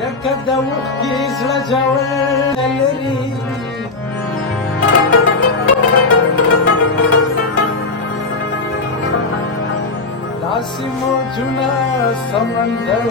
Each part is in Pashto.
لکه د اوښکې زړه ژور لري داسې موجونه سمندر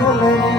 نه لري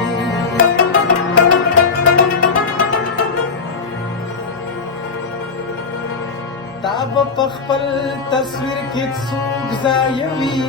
تا به په خپل تصویر کې څوک ځایوي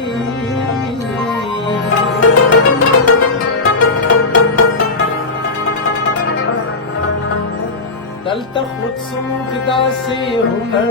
دلته خود څوک داسې هنر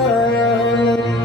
لري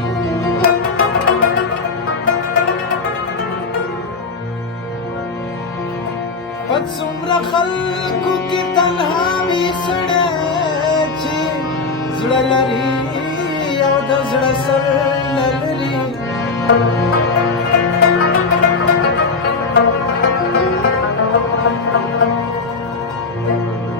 په څومره خلکو کې تنها وي سړی چې زړه لري او د زړه سر نه لري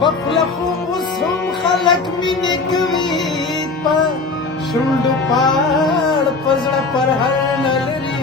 په خوله خو اوس هم خلک مینې کوي په شونډو پاړ په زړه پرهر نه لري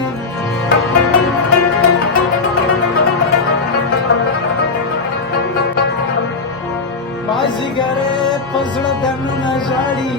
بازیګرې په زړه دننه ژاړي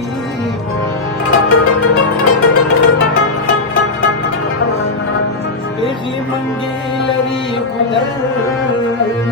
پېغلې منګې لري ګودر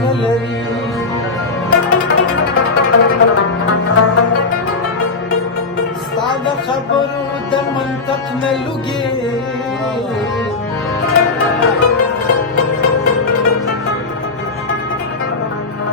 نه لري ستا د خبرو د منطق نه لوګې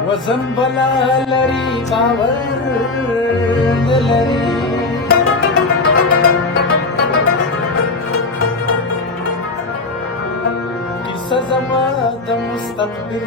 وزن بلا لري باور نه لري کیسه زما د مستقبل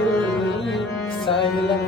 سایله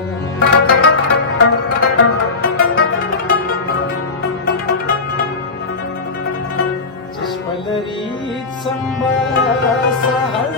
چشمه لري څمبا سحر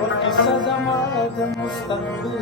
وقصة زما د مستقبل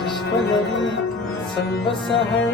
چشمه لري څمبا سحر